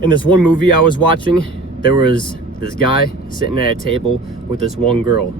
In this one movie I was watching, there was this guy sitting at a table with this one girl.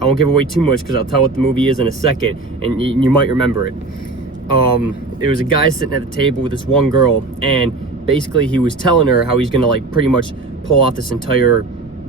I won't give away too much because I'll tell what the movie is in a second, and you might remember it. It was a guy sitting at the table with this one girl, and basically he was telling her how he's gonna like pretty much pull off this entire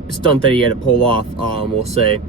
stunt that he had to pull off. We'll say,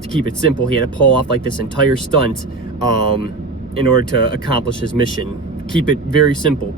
to keep it simple, he had to pull off like this entire stunt in order to accomplish his mission. Keep it very simple,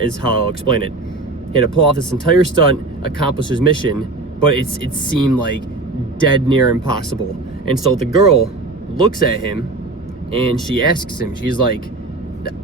is how I'll explain it. He had to pull off this entire stunt, accomplish his mission, but it seemed like dead near impossible. And so the girl looks at him and she asks him, she's like,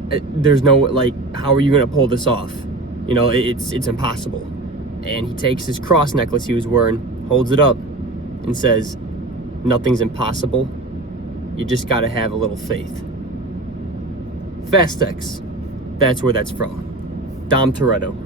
there's no, like, how are you gonna pull this off? You know, it's impossible. And he takes his cross necklace he was wearing, holds it up, and says, nothing's impossible. You just gotta have a little faith. Fast X, that's where that's from. Dom Toretto.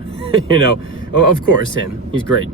You know, of course him. He's great.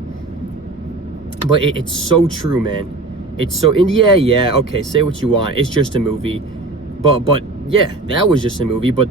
But it's so true, man. It's so, and yeah, okay, say what you want. It's just a movie. But yeah, that was just a movie. But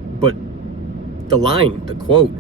the line, the quote,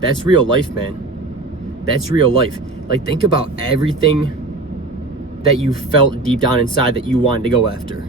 that's real life, man. That's real life. Like, think about everything that you felt deep down inside that you wanted to go after.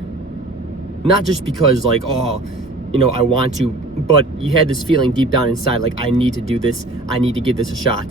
Not just because, like, oh, you know, I want to, but you had this feeling deep down inside, like, I need to do this, I need to give this a shot.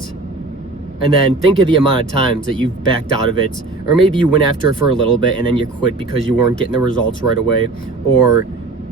And then think of the amount of times that you've backed out of it, or maybe you went after it for a little bit and then you quit because you weren't getting the results right away, or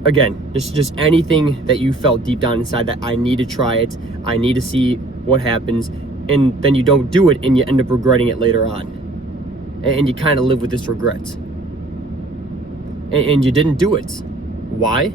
again, just anything that you felt deep down inside that I need to try it, I need to see what happens, and then you don't do it and you end up regretting it later on. And you kind of live with this regret. And you didn't do it. Why?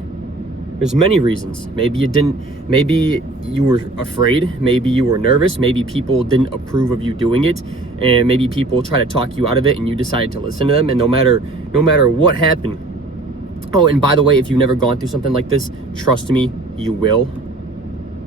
There's many reasons. Maybe you didn't, maybe you were afraid, maybe you were nervous, maybe people didn't approve of you doing it, and maybe people try to talk you out of it and you decided to listen to them, and no matter what happened. Oh, and by the way, if you've never gone through something like this, trust me, you will.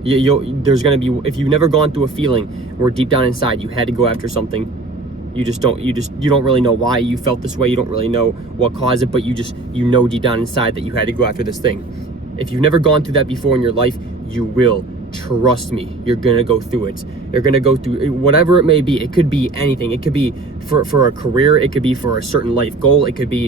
There's gonna be, if you've never gone through a feeling where deep down inside you had to go after something, you don't really know why you felt this way, you don't really know what caused it, but you know deep down inside that you had to go after this thing. If you've never gone through that before in your life, you will. Trust me, you're gonna go through it. You're gonna go through whatever it may be. It could be anything. It could be for a career. It could be for a certain life goal. It could be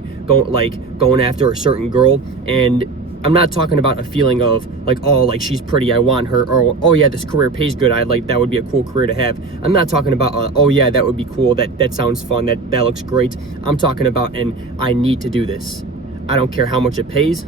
going after a certain girl. And I'm not talking about a feeling of like, oh, like she's pretty, I want her, or oh yeah, this career pays good, I like, that would be a cool career to have. I'm not talking about oh yeah, that would be cool, that sounds fun, that looks great. I'm talking about and I need to do this. I don't care how much it pays.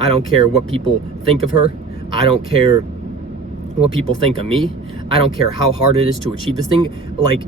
I don't care what people think of her. I don't care what people think of me. I don't care how hard it is to achieve this thing. Like,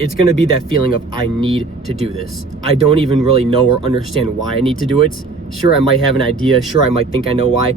it's gonna be that feeling of I need to do this. I don't even really know or understand why I need to do it. Sure, I might have an idea. Sure, I might think I know why.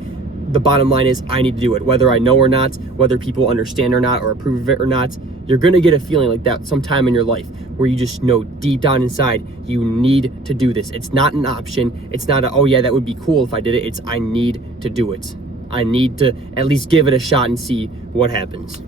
The bottom line is I need to do it. Whether I know or not, whether people understand or not, or approve of it or not, you're gonna get a feeling like that sometime in your life where you just know deep down inside you need to do this. It's not an option. It's not a, oh yeah, that would be cool if I did it. It's I need to do it. I need to at least give it a shot and see what happens.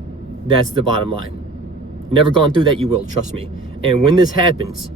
That's the bottom line. Never gone through that, you will, trust me. And when this happens,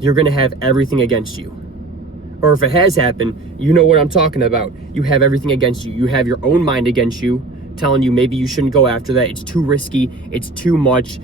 you're gonna have everything against you. Or if it has happened, you know what I'm talking about. You have everything against you. You have your own mind against you, telling you maybe you shouldn't go after that. It's too risky. It's too much.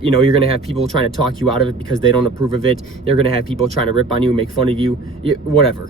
You know, you're going to have people trying to talk you out of it because they don't approve of it. You're going to have people trying to rip on you, make fun of you, whatever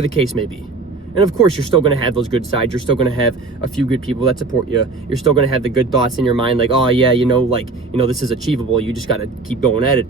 the case may be. And of course, you're still going to have those good sides. You're still going to have a few good people that support you. You're still going to have the good thoughts in your mind, like, oh yeah, this is achievable. You just got to keep going at it.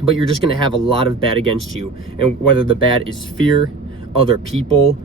But you're just going to have a lot of bad against you. And whether the bad is fear, other people,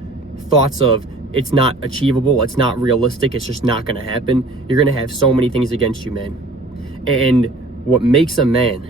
thoughts of it's not achievable, it's not realistic, it's just not going to happen. You're going to have so many things against you, man. And what makes a man,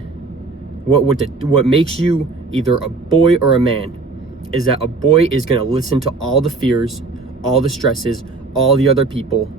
what makes you either a boy or a man, is that a boy is going to listen to all the fears, all the stresses, all the other people,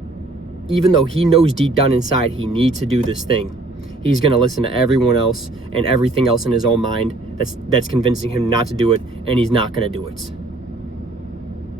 even though he knows deep down inside he needs to do this thing. He's going to listen to everyone else and everything else in his own mind that's convincing him not to do it, and he's not going to do it.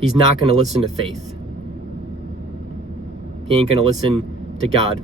He's not going to listen to faith. He ain't going to listen to God,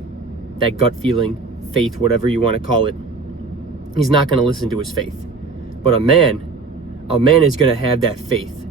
that gut feeling, faith, whatever you want to call it. He's not going to listen to his faith. But a man is going to have that faith.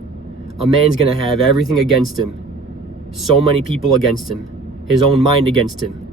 A man's going to have everything against him. So many people against him. His own mind against him.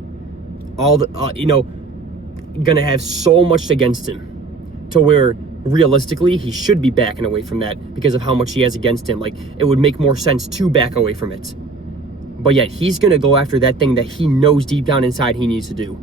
all the, gonna have so much against him to where realistically he should be backing away from that because of how much he has against him. Like, it would make more sense to back away from it. But yet he's gonna go after that thing that he knows deep down inside he needs to do.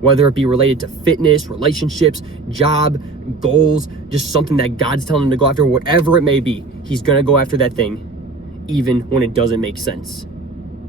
Whether it be related to fitness, relationships, job, goals, just something that God's telling him to go after, whatever it may be, he's gonna go after that thing, even when it doesn't make sense.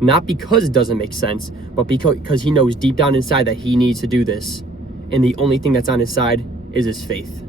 Not because it doesn't make sense, but because he knows deep down inside that he needs to do this. And the only thing that's on his side is his faith.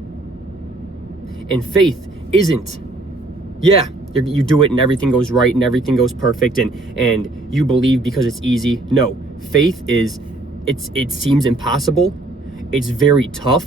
And faith isn't, you do it and everything goes right and everything goes perfect and you believe because it's easy. No, faith is, it seems impossible. It's very tough,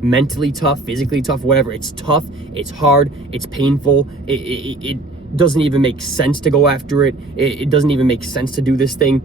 mentally tough, physically tough, whatever. It's tough, it's hard, it's painful. It doesn't even make sense to go after it. It doesn't even make sense to do this thing.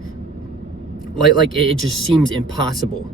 Like it just seems impossible,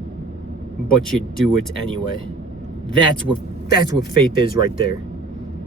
but you do it anyway. That's what faith is right there.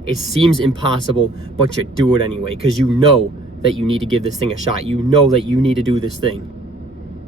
It seems impossible, but you do it anyway because you know that you need to give this thing a shot. You know that you need to do this thing.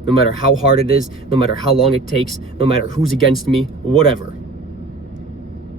No matter how hard it is, no matter how long it takes, no matter who's against me, whatever.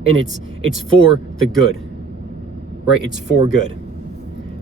And it's for the good, right? It's for good.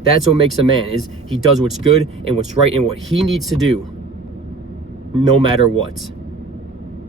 That's what makes a man, is he does what's good and what's right and what he needs to do, no matter what.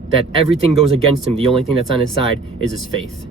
That everything goes against him. The only thing that's on his side is his faith.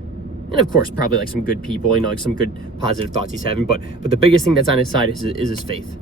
And of course, probably like some good people, like some good positive thoughts he's having. But the biggest thing that's on his side is his faith.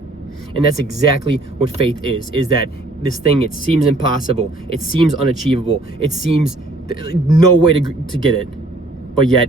And that's exactly what faith is that this thing, it seems impossible. It seems unachievable. It seems no way to get it. But yet,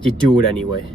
you do it anyway.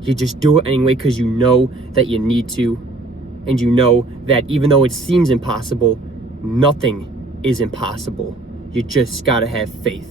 You just do it anyway because you know that you need to. And you know that even though it seems impossible, nothing is impossible. You just gotta have faith.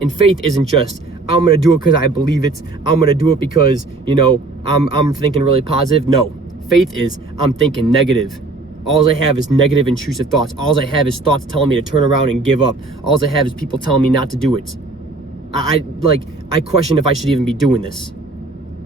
And faith isn't just, I'm gonna do it because I believe it. I'm gonna do it because, I'm thinking really positive. No, faith is, I'm thinking negative. All I have is negative, intrusive thoughts. All I have is thoughts telling me to turn around and give up. All I have is people telling me not to do it. I question if I should even be doing this.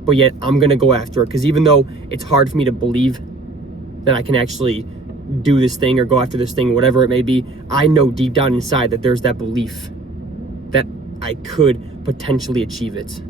But yet, I'm gonna go after it because even though it's hard for me to believe that I can actually do this thing or go after this thing, whatever it may be, I know deep down inside that there's that belief that I could potentially achieve it,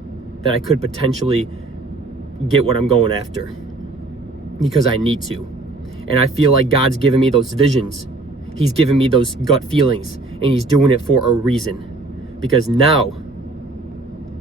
that I could potentially get what I'm going after because I need to. And I feel like God's given me those visions. He's given me those gut feelings, and he's doing it for a reason. Because now,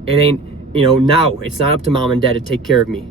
now it's not up to mom and dad to take care of me.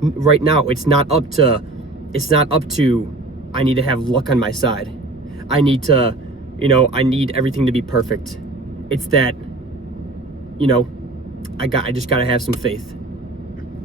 Right now, it's not up to, I need to have luck on my side. I need to, I need everything to be perfect. It's that, I just gotta have some faith.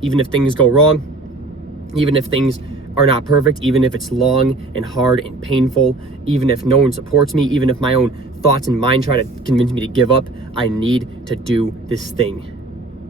Even if things go wrong, even if things are not perfect, even if it's long and hard and painful, even if no one supports me, even if my own thoughts and mind try to convince me to give up, I need to do this thing.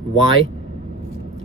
Why?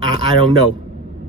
I don't know.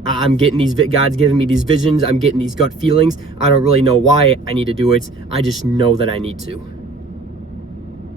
I'm getting God's giving me these visions. I'm getting these gut feelings. I don't really know why I need to do it. I just know that I need to.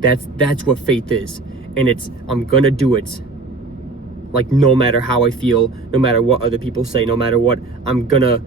That's what faith is. And I'm gonna do it. Like, no matter how I feel, no matter what other people say, no matter what, I'm gonna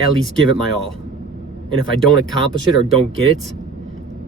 at least give it my all. And if I don't accomplish it or don't get it,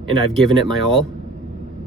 and I've given it my all,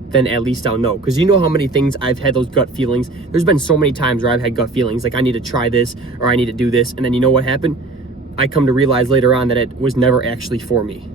then at least I'll know. Because you know how many things I've had those gut feelings. There's been so many times where I've had gut feelings, like I need to try this or I need to do this. And then you know what happened? I come to realize later on that it was never actually for me.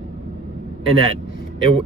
And that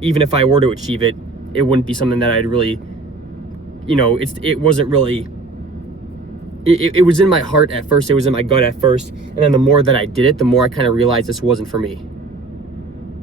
even if I were to achieve it, it wouldn't be something that I'd really, it wasn't really, it was in my heart at first, it was in my gut at first. And then the more that I did it, the more I kind of realized this wasn't for me.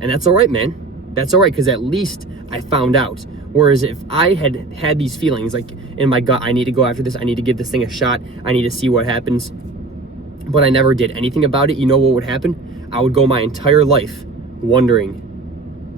And that's all right, man. That's all right, because at least I found out. Whereas if I had these feelings, like in my gut, I need to go after this, I need to give this thing a shot, I need to see what happens, but I never did anything about it, you know what would happen? I would go my entire life wondering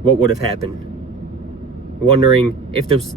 what would have happened. Wondering if this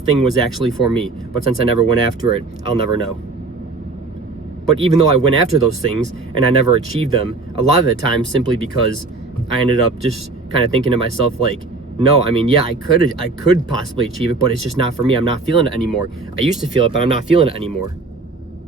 thing was actually for me. But since I never went after it, I'll never know. But even though I went after those things and I never achieved them, a lot of the time simply because I ended up just kind of thinking to myself, like, no, I could possibly achieve it, but it's just not for me. I'm not feeling it anymore. I used to feel it, but I'm not feeling it anymore.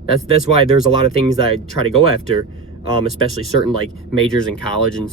That's why there's a lot of things that I try to go after, especially certain like majors in college and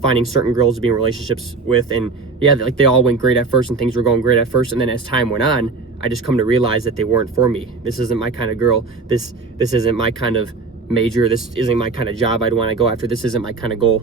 finding certain girls to be in relationships with, and yeah, like they all went great at first and things were going great at first, and then as time went on, I just come to realize that they weren't for me. This isn't my kind of girl. This isn't my kind of major. This isn't my kind of job I'd want to go after. This isn't my kind of goal.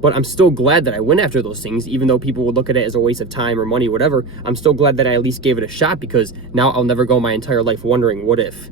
But I'm still glad that I went after those things, even though people would look at it as a waste of time or money, whatever. I'm still glad that I at least gave it a shot, because now I'll never go my entire life wondering what if.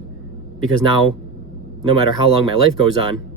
Because now, no matter how long my life goes on,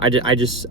I'll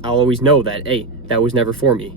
always know that, hey, that was never for me.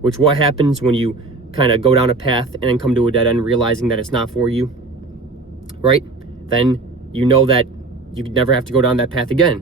Which, what happens when you kind of go down a path and then come to a dead end realizing that it's not for you, right? Then you know that you never have to go down that path again,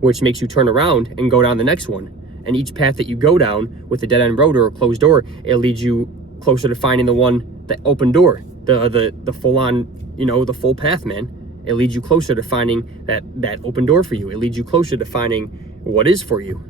which makes you turn around and go down the next one. And each path that you go down with a dead end road or a closed door, it leads you closer to finding the one, the open door, the full on, the full path, man. It leads you closer to finding that open door for you. It leads you closer to finding what is for you.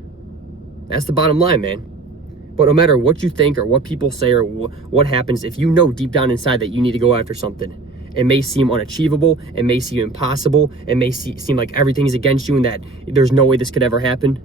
That's the bottom line, man. But no matter what you think or what people say or what happens, if you know deep down inside that you need to go after something, it may seem unachievable, it may seem impossible, it may seem like everything's against you and that there's no way this could ever happen.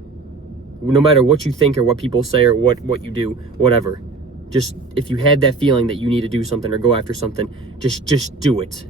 No matter what you think or what people say or what you do, whatever, just if you had that feeling that you need to do something or go after something, just do it.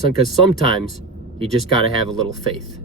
Because sometimes you just got to have a little faith.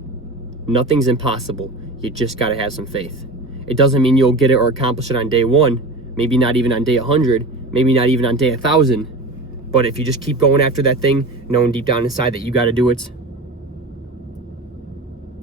Nothing's impossible. You just got to have some faith. It doesn't mean you'll get it or accomplish it on day 1, maybe not even on day 100, maybe not even on day 1,000. But if you just keep going after that thing, knowing deep down inside that you got to do it,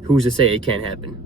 who's to say it can't happen?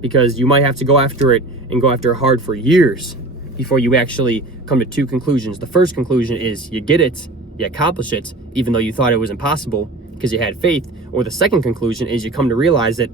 Because you might have to go after it and go after it hard for years before you actually come to 2 conclusions. The first conclusion is you get it, you accomplish it, even though you thought it was impossible because you had faith. Or the second conclusion is you come to realize that,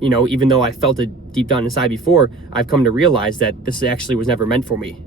even though I felt it deep down inside before, I've come to realize that this actually was never meant for me.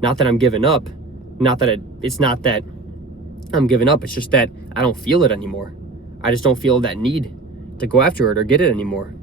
Not that I'm giving up. It's not that I'm giving up. It's just that I don't feel it anymore. I just don't feel that need to go after it or get it anymore.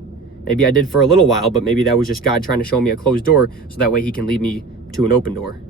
Maybe I did for a little while, but maybe that was just God trying to show me a closed door so that way he can lead me to an open door,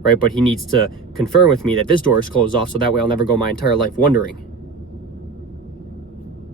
right? But he needs to confirm with me that this door is closed off so that way I'll never go my entire life wondering.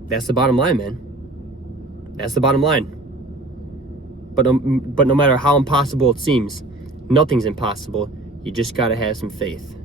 That's the bottom line, man. That's the bottom line. But no matter how impossible it seems, nothing's impossible. You just got to have some faith.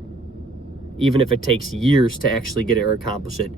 Even if it takes years to actually get it or accomplish it,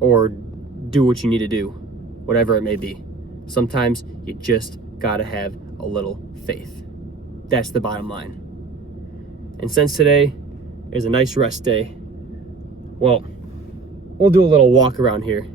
or do what you need to do, whatever it may be. Sometimes you just got to have a little faith. That's the bottom line. And since today is a nice rest day, well, we'll do a little walk around here.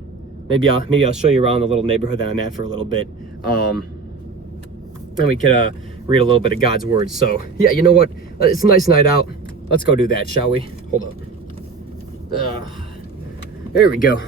Maybe I'll show you around the little neighborhood that I'm at for a little bit. And we could read a little bit of God's word. So yeah, you know what? It's a nice night out. Let's go do that, shall we? Hold up. There we go.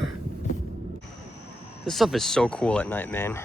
This stuff is so cool at night, man.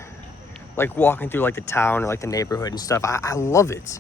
Like walking through like the town or like the neighborhood and stuff. I love it.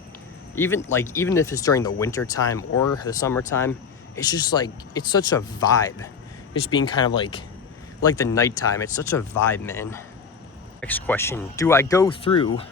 Even if it's during the winter time or the summertime, it's just like, it's such a vibe. Just being kind of like the nighttime. It's such a vibe, man. Next question. Do I go through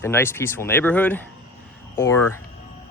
the nice peaceful neighborhood or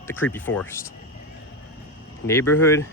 the creepy forest? Neighborhood,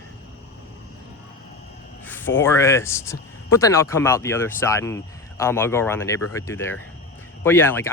forest. But then I'll come out the other side and I'll go around the neighborhood through there. But yeah, like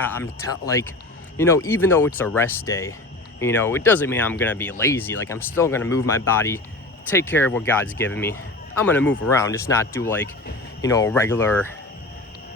even though it's a rest day, it doesn't mean I'm gonna be lazy. Like, I'm still gonna move my body, take care of what God's given me. I'm gonna move around, just not do a regular,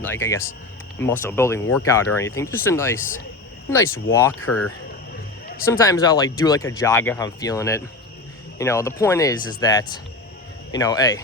I guess, muscle building workout or anything. Just a nice walk, or sometimes I'll do a jog if I'm feeling it. The point is that, hey,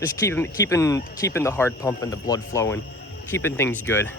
just keeping the heart pumping, the blood flowing, keeping things good.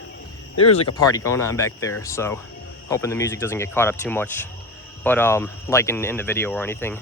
There's a party going on back there, so hoping the music doesn't get caught up too much, but in the video or anything.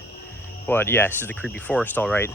But yeah, this is the creepy forest, all right.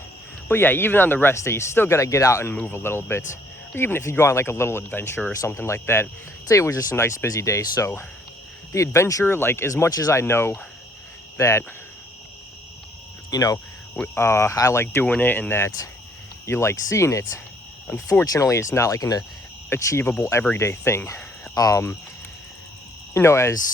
But yeah, even on the rest day, you still gotta get out and move a little bit. Even if you go on a little adventure or something like that. Say it was just a nice busy day, so the adventure, as much as I know that, I like doing it and that you like seeing it, unfortunately it's not an achievable everyday thing. As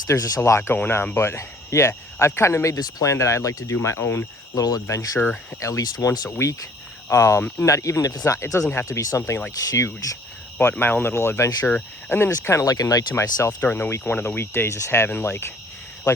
there's just a lot going on. But yeah, I've kind of made this plan that I'd like to do my own little adventure at least once a week. Not even if it doesn't have to be something huge, but my own little adventure. And then just kind of like a night to myself during the week, one of the weekdays, just having like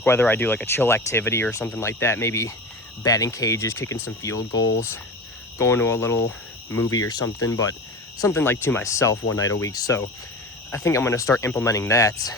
whether I do like a chill activity or something like that, maybe batting cages, kicking some field goals, going to a little movie or something, but something like to myself one night a week. So I think I'm going to start implementing that.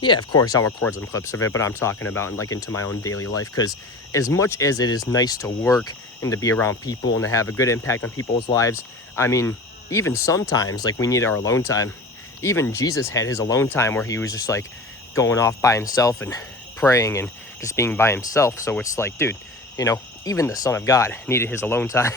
Yeah, of course I'll record some clips of it, but I'm talking about like into my own daily life, because as much as it is nice to work and to be around people and to have a good impact on people's lives, I mean, even sometimes like we need our alone time. Even Jesus had his alone time where he was just like going off by himself and praying and just being by himself. So it's like, dude, you know, even the Son of God needed his alone time.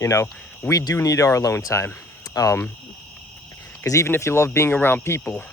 You know, we do need our alone time. Because even if you love being around people,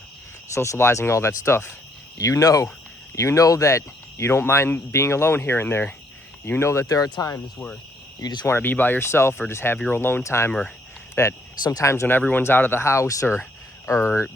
socializing, all that stuff, you know that you don't mind being alone here and there. You know that there are times where you just want to be by yourself or just have your alone time, or that sometimes when everyone's out of the house or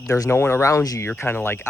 there's no one around you, you're kind of like,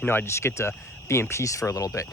you know, I just get to be in peace for a little bit.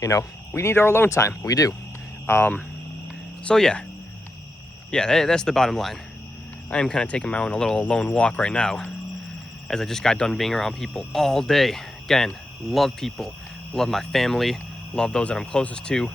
You know, we need our alone time. We do. So yeah, that's the bottom line. I am kind of taking my own a little alone walk right now, as I just got done being around people all day. Again, love people, love my family, love those that I'm closest to,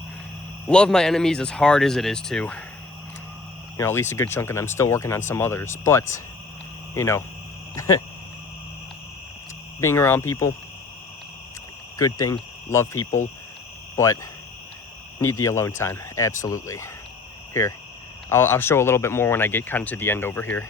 love my enemies as hard as it is to, you know, at least a good chunk of them, still working on some others. But, you know, being around people, good thing, love people, but need the alone time, absolutely. Here, I'll show a little bit more when I get kind of to the end over here.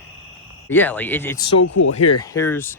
Yeah, like it's so cool. Here's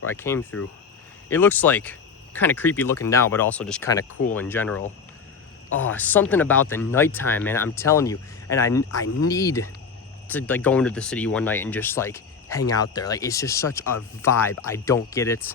where I came through. It looks like kind of creepy looking now, but also just kind of cool in general. Oh, something about the nighttime, man, I'm telling you. And I need to like go into the city one night and just like hang out there. Like, it's just such a vibe. I don't get it,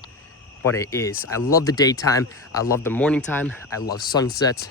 but it is. I love the daytime. I love the morning time. I love sunset.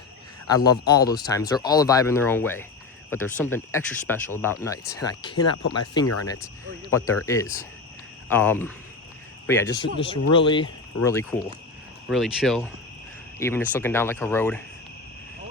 I love all those times. They're all a vibe in their own way. But there's something extra special about nights, and I cannot put my finger on it, but there is. But yeah, just really, really cool, really chill. Even just looking down like a road,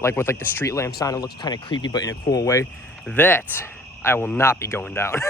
like with like the street lamps on, it looks kind of creepy, but in a cool way. That I will not be going down.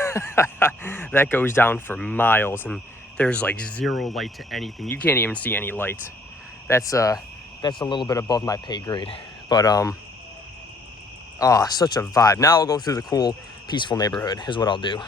That goes down for miles, and there's like zero light to anything. You can't even see any light. That's a little bit above my pay grade, but such a vibe. Now I'll go through the cool, peaceful neighborhood is what I'll do.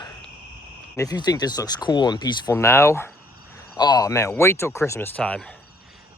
And if you think this looks cool and peaceful now, oh man, wait till Christmas time,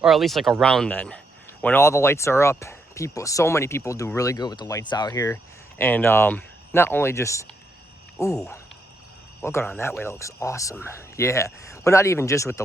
or at least like around then, when all the lights are up. So many people do really good with the lights out here, and not only just, ooh, we'll go down that way. That looks awesome. Yeah, but not even just with the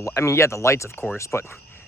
lights, of course, but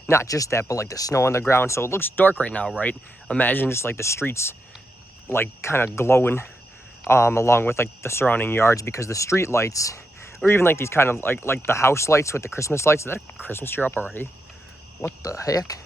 not just that, but like the snow on the ground. So it looks dark right now, right? Imagine just like the streets like kind of glowing along with like the surrounding yards, because the street lights, or even like these kind of like the house lights with the Christmas lights. Is that a Christmas tree up already? What the heck?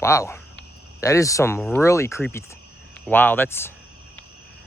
Wow, that is some really creepy wow,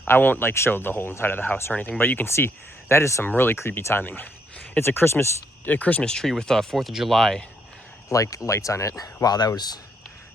I won't like show the whole inside of the house or anything, but you can see that is some really creepy timing. It's a Christmas tree with 4th of July like lights on it. Wow, that was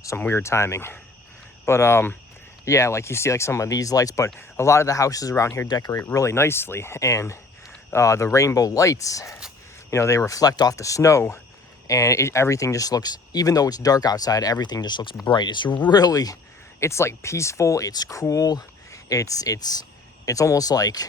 some weird timing. But yeah, like you see like some of these lights, but a lot of the houses around here decorate really nicely, and the rainbow lights, you know, they reflect off the snow, and everything just looks, even though it's dark outside, everything just looks bright. It's like peaceful, it's cool, it's almost like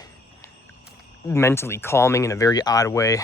mentally calming in a very odd way.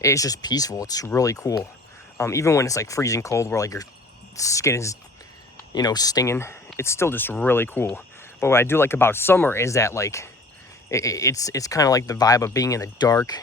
It's just peaceful. It's really cool. Even when it's like freezing cold, where like your skin is, you know, stinging, it's still just really cool. But what I do like about summer is that like it's kind of like the vibe of being in the dark,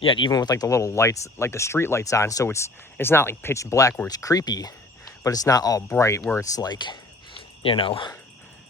yet even with like the little lights, like the street lights on, so it's not like pitch black where it's creepy, but it's not all bright where it's like, you know,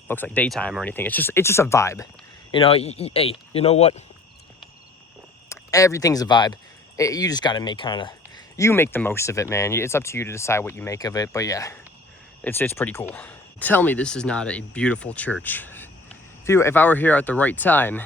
looks like daytime or anything. It's just a vibe, you know. Hey, you know what, everything's a vibe. You just got to make the most of it, man. It's up to you to decide what you make of it. But yeah, it's pretty cool. Tell me this is not a beautiful church. If I were here at the right time,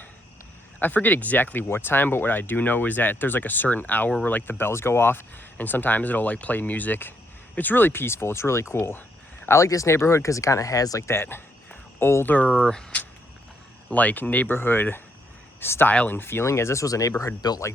I forget exactly what time, but what I do know is that there's like a certain hour where like the bells go off, and sometimes it'll like play music. It's really peaceful. It's really cool. I like this neighborhood because it kind of has like that older like neighborhood style and feeling, as this was a neighborhood built like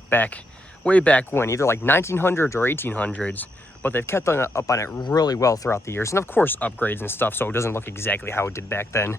way back when, either like 1900s or 1800s, but they've kept up on it really well throughout the years, and of course upgrades and stuff, so it doesn't look exactly how it did back then.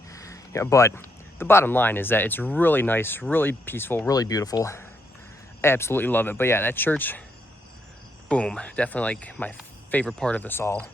Yeah, but the bottom line is that it's really nice, really peaceful, really beautiful. Absolutely love it. But yeah, that church, boom, definitely like my favorite part of this all.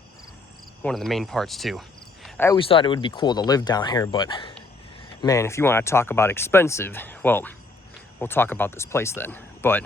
One of the main parts too. I always thought it would be cool to live down here, but man, if you want to talk about expensive, well, we'll talk about this place then. But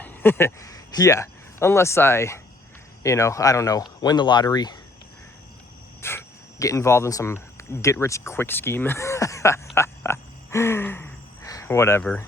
yeah, unless I don't know, win the lottery, get involved in some get-rich-quick scheme, whatever.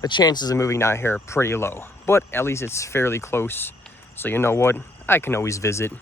The chances of moving down here are pretty low, but at least it's fairly close. So you know what? I can always visit.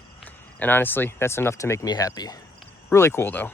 And honestly, that's enough to make me happy. Really cool though.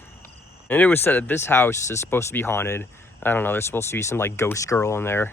And it was said that this house is supposed to be haunted. I don't know, there's supposed to be some like ghost girl in there.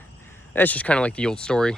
It's just kind of like the old story.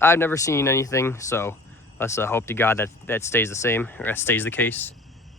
I've never seen anything, so let's hope to God that that stays the same, or that stays the case.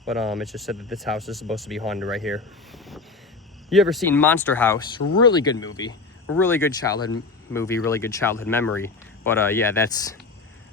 But it's just said that this house is supposed to be haunted right here. You ever seen Monster House? Really good movie. Really good childhood movie, really good childhood memory. But yeah, that's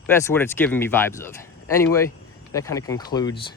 what it's giving me vibes of. Anyway, that kind of concludes,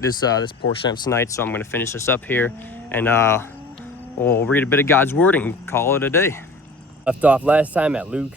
this portion of tonight. So I'm going to finish this up here, and we'll read a bit of God's word and call it a day. Left off last time at Luke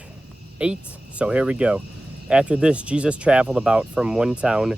8. So here we go. After this, Jesus traveled about from one town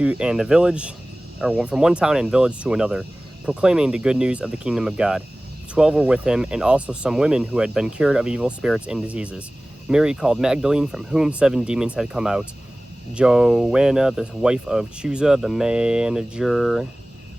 and village to another, proclaiming the good news of the kingdom of God. 12 were with him, and also some women who had been cured of evil spirits and diseases. Mary called Magdalene, from whom 7 demons had come out. Joanna, the wife of Chuza, the manager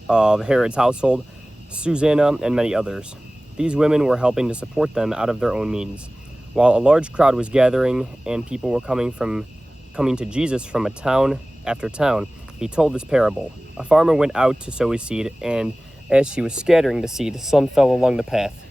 of Herod's household. Susanna, and many others. These women were helping to support them out of their own means. While a large crowd was gathering, and people were coming to Jesus from a town after town, he told this parable. A farmer went out to sow his seed, and as she was scattering the seed, some fell along the path.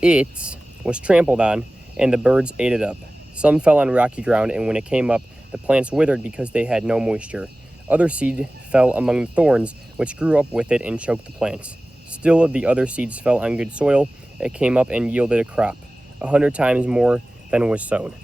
It was trampled on, and the birds ate it up. Some fell on rocky ground, and when it came up, the plants withered because they had no moisture. Other seed fell among the thorns, which grew up with it and choked the plants. Still, the other seeds fell on good soil. It came up and yielded a crop, 100 times more than was sown.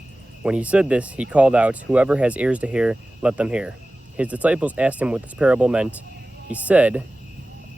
When he said this, he called out, "Whoever has ears to hear, let them hear." His disciples asked him what this parable meant. He said,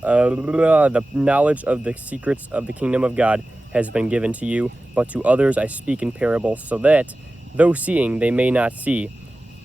the knowledge of the secrets of the kingdom of God has been given to you, but to others I speak in parables, so that, though seeing they may not see,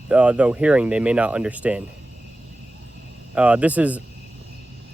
though hearing they may not understand. This is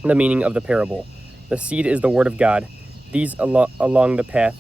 the meaning of the parable. The seed is the word of God. These along the path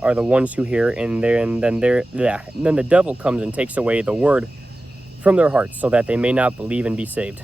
are the ones who hear, and then the devil comes and takes away the word from their hearts, so that they may not believe and be saved.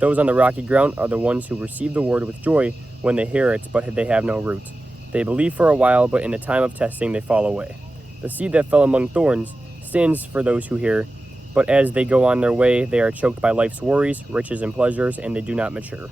Those on the rocky ground are the ones who receive the word with joy when they hear it, but they have no root. They believe for a while, but in the time of testing they fall away. The seed that fell among thorns stands for those who hear, but as they go on their way, they are choked by life's worries, riches, and pleasures, and they do not mature.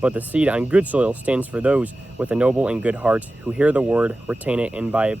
But the seed on good soil stands for those with a noble and good heart, who hear the word, retain it, and by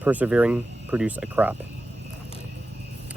persevering produce a crop.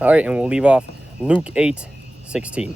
All right, and we'll leave off Luke 8:16.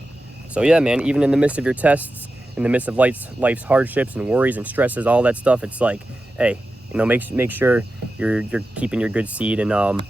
So yeah, man, even in the midst of your tests, in the midst of life's hardships and worries and stresses, all that stuff, it's like, hey, make sure you're keeping your good seed and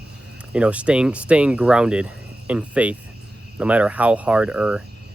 staying grounded in faith, no matter how hard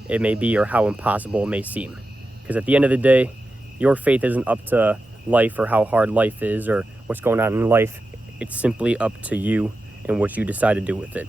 it may be or how impossible it may seem. Because at the end of the day, your faith isn't up to life or how hard life is or what's going on in life. It's simply up to you and what you decide to do with it.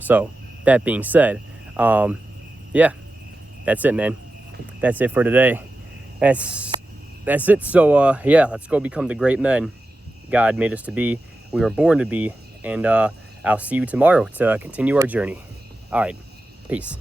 So that being said, yeah, that's it, man. That's it for today. That's it. So yeah, let's go become the great men God made us to be, we were born to be, and I'll see you tomorrow to continue our journey. All right, peace.